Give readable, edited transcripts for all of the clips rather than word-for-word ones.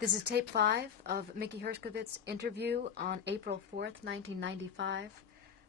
This is tape 5 of Mickey Herskovits' interview on April 4th, 1995,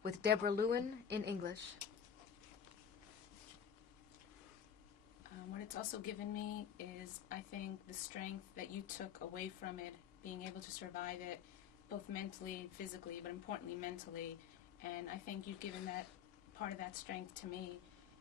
with Deborah Lewin in English. What it's also given me is, I think, the strength that you took away from it, being able to survive it, both mentally, physically, but importantly mentally. And I think you've given that part of that strength to me.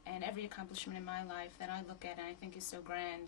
And every accomplishment in my life that I look at and I think is so grand,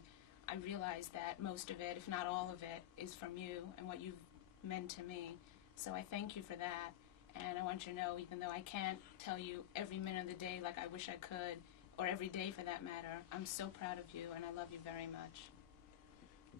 I realize that most of it, if not all of it, is from you and what you've meant to me. So I thank you for that. And I want you to know, even though I can't tell you every minute of the day like I wish I could, or every day for that matter, I'm so proud of you and I love you very much.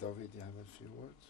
David, you have a few words?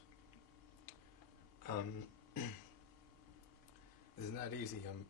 This is not easy. I'm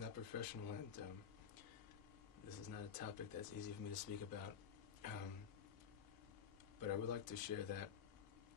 not professional, and this is not a topic that's easy for me to speak about. But I would like to share that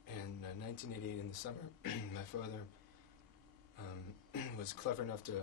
in 1988 in the summer, my father was clever enough to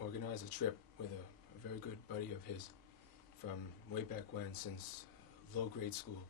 organize a trip with a very good buddy of his from way back when, since low grade school.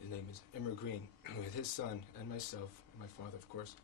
His name is Immer Green, with his son and myself, my father of course,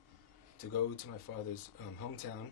to go to my father's hometown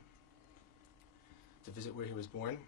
to visit where he was born,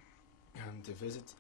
to visit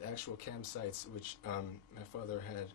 the actual campsites which my father had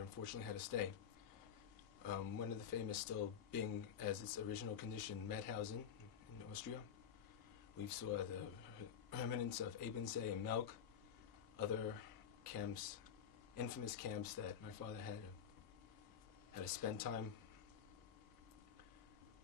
unfortunately had to stay. One of the famous still being, as its original condition, Mauthausen in Austria. We saw the remnants of Ebensee and Melk, other camps, infamous camps that my father had to spend time.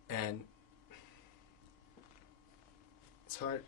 And it's hard.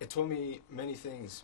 It taught me many things,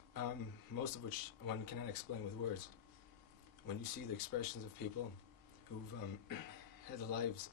most of which one cannot explain with words. When you see the expressions of people who've had their lives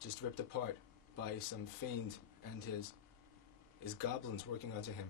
just ripped apart by some fiend and his goblins working onto him,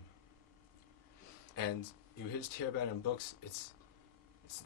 and you just hear about it in books, it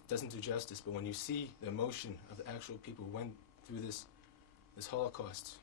doesn't do justice. But when you see the emotion of the actual people who went through this Holocaust,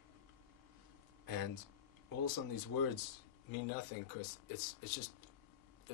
and all of a sudden these words mean nothing because it's just,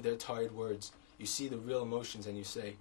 they're tired words. You see the real emotions and you say,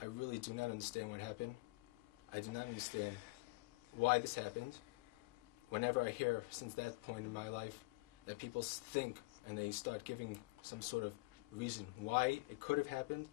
I really do not understand what happened. I do not understand why this happened. Whenever I hear, since that point in my life, that people think and they start giving some sort of reason why it could have happened,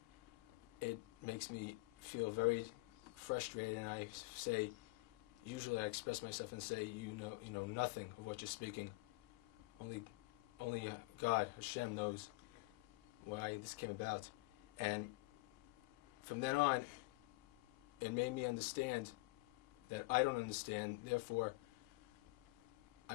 it makes me feel very frustrated, and I say, usually I express myself and say, you know nothing of what you're speaking. Only God, Hashem, knows why this came about. And from then on, it made me understand that I don't understand. Therefore,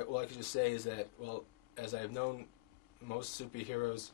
all I could just say is that, well, as I have known, most superheroes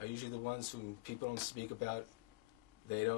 are usually the ones who people don't speak about. They're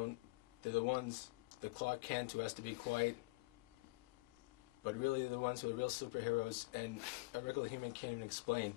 the ones, the Clark Kent who has to be quiet. But really, they're the ones who are real superheroes, and a regular human can't even explain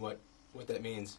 what that means.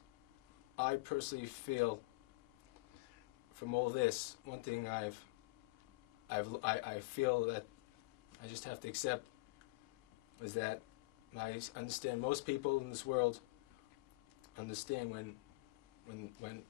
I personally feel, from all this, one thing I feel that I just have to accept is that I understand most people in this world understand when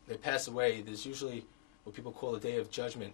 they pass away, there's usually what people call a day of judgment.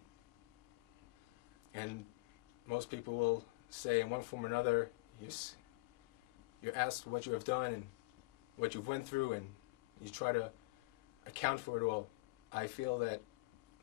And most people will say, in one form or another, you're asked what you have done and what you've went through, and you try to account for it all. I feel that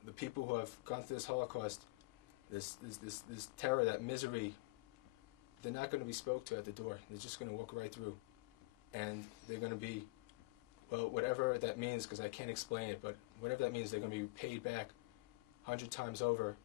the people who have gone through this Holocaust, this terror, that misery, they're not going to be spoke to at the door. They're just going to walk right through. And they're going to be, well, whatever that means, because I can't explain it, but whatever that means, they're going to be paid back 100 times over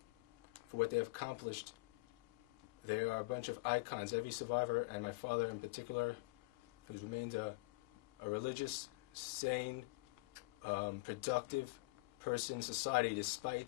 for what they have accomplished. They are a bunch of icons. Every survivor, and my father in particular, who's remained a religious, sane, productive person in society, despite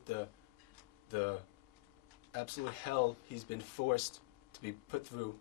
the absolute hell he's been forced to be put through.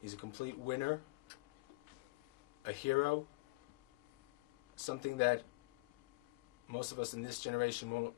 He's a complete winner, a hero, something that most of us in this generation won't,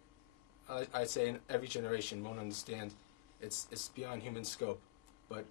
I'd say in every generation, won't understand. It's beyond human scope. But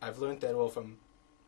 I've learned that all from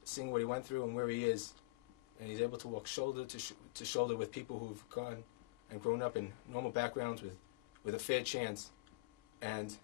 seeing what he went through and where he is. And he's able to walk shoulder to shoulder with people who've gone and grown up in normal backgrounds with a fair chance. And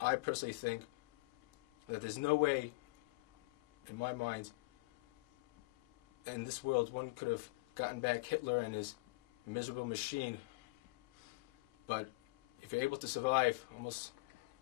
I personally think that there's no way, in my mind, in this world one could have gotten back Hitler and his miserable machine. But if you're able to survive almost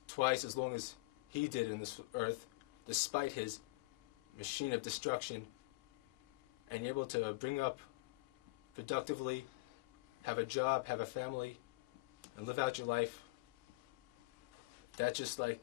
twice as long as he did in this earth, despite his machine of destruction, and you're able to bring up productively, have a job, have a family, and live out your life, that's just like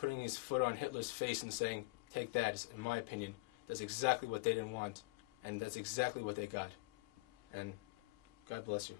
putting his foot on Hitler's face and saying, take that, is, in my opinion, that's exactly what they didn't want, and that's exactly what they got. And God bless you.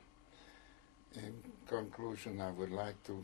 In conclusion, I would like to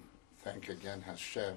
thank again Hashem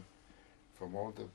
from all the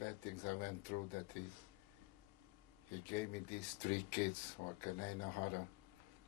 bad things I went through, that He gave me these 3 kids, or Kanei Nahara,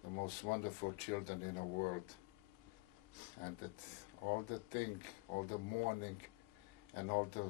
the most wonderful children in the world. And that all the mourning and all the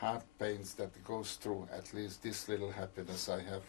heart pains that goes through, at least this little happiness I have.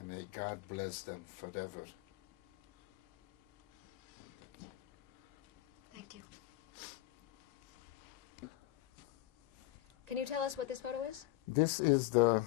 And may God bless them forever. Thank you. Can you tell us what this photo is? This is the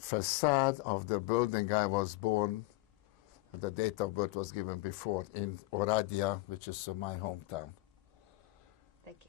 facade of the building I was born. The date of birth was given before, in Oradea, which is my hometown. Thank you.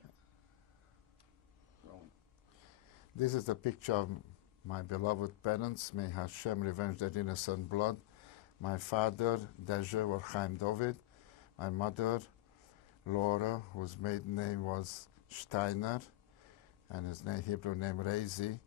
This is the picture of my beloved parents. May Hashem revenge their innocent blood. My father, Deje or Chaim David. My mother, Laura, whose maiden name was Steiner, and his Hebrew name Reisi.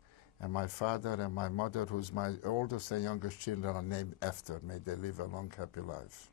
And my father and my mother, who's my oldest and youngest children, are named after. May they live a long, happy life.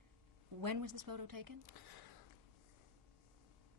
When was this photo taken?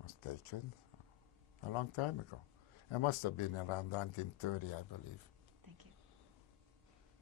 Was taken a long time ago. It must have been around 1930, I believe. Thank you.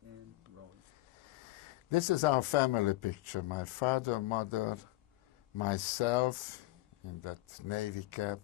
And rolling. This is our family picture. My father, mother, myself in that navy cap,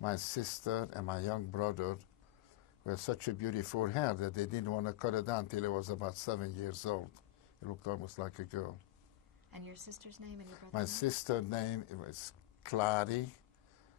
my sister and my young brother were such a beautiful hair that they didn't want to cut it down till I was about 7 years old. It looked almost like a girl. And your sister's name and your brother's My name? sister's name was Clary,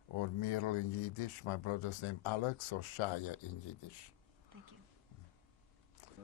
or Mirel in Yiddish. My brother's name Alex, or Shaya in Yiddish. Thank you.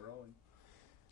Rolling.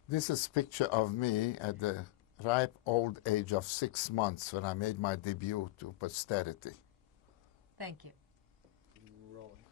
This is a picture of me at the ripe old age of 6 months when I made my debut to posterity. Thank you. Rolling.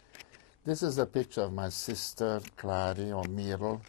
This is a picture of my sister, Clary, or Mirel,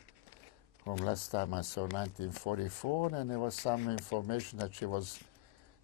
from last time I saw 1944, and there was some information that she was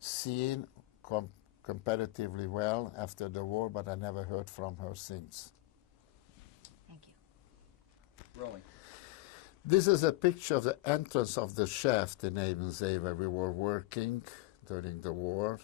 seeing comparatively well after the war, but I never heard from her since. Thank you. Rolling. This is a picture of the entrance of the shaft in Ebensee where we were working during the war.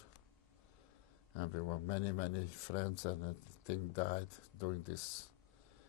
And we were many, many friends, and the thing died doing this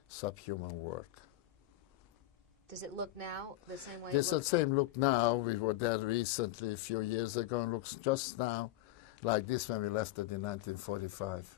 subhuman work. Does it look now the same way? This is it the same look now. We were there recently, a few years ago, and looks just now like this when we left it in 1945.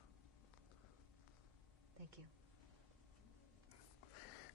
Thank you.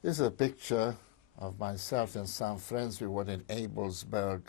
This is a picture of myself and some friends. We were in Abelsberg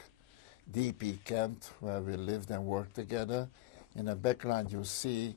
DP camp where we lived and worked together. In the background you see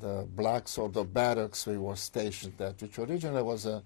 the blocks or the barracks we were stationed at, which originally was an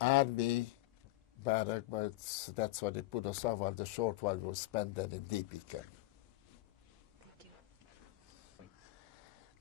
army barrack, but that's why they put us off while the short while we were spent there in DP camp. Thank you.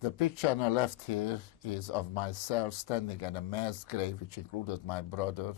The picture on the left here is of myself standing at a mass grave, which included my brother.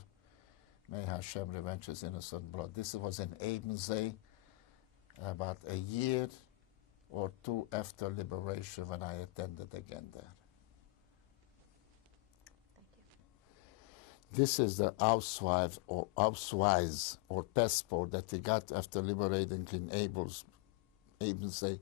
May Hashem revenge his innocent blood. This was in Ebensee, about a year or 2 after liberation, when I attended again there. Thank you. This is the Ausweis or passport that we got after liberating in Ebensee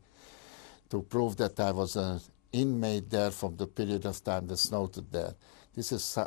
to prove that I was an inmate there from the period of time that's noted there. This is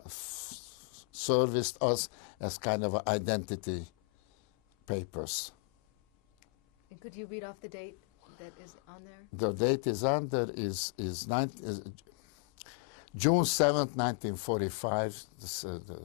serviced us as kind of identity papers. And could you read off the date that is on there? The date is on there is June 7th, 1945. This, the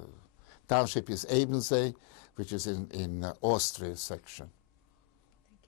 township is Ebensee, which is in Austria section,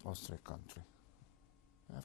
Austria country. Yeah.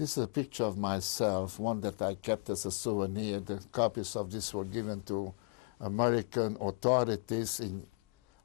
This is a picture of myself, one that I kept as a souvenir. The copies of this were given to American authorities in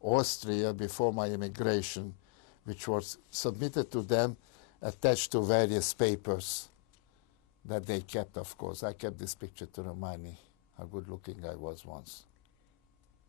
Austria before my immigration, which was submitted to them attached to various papers that they kept, of course. I kept this picture to remind me how good looking I was once.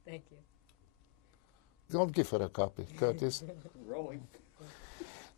Thank you. Don't give her a copy, Curtis. Rolling.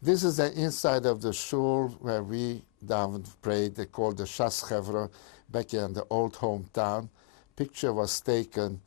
This is the inside of the shul where we davened, prayed. They called the Shas back in the old hometown. Picture was taken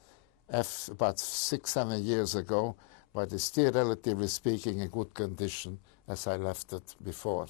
about 6-7 years ago, but it's still, relatively speaking, in good condition as I left it before.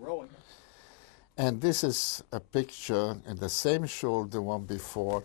Rolling. And this is a picture in the same shul, the one before.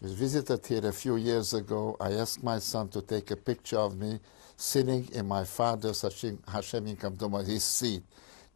We visited here a few years ago. I asked my son to take a picture of me sitting in my father's Hashem Yikam Doma, his seat.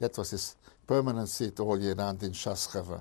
That was his permanent seat all year round in Shas Chava.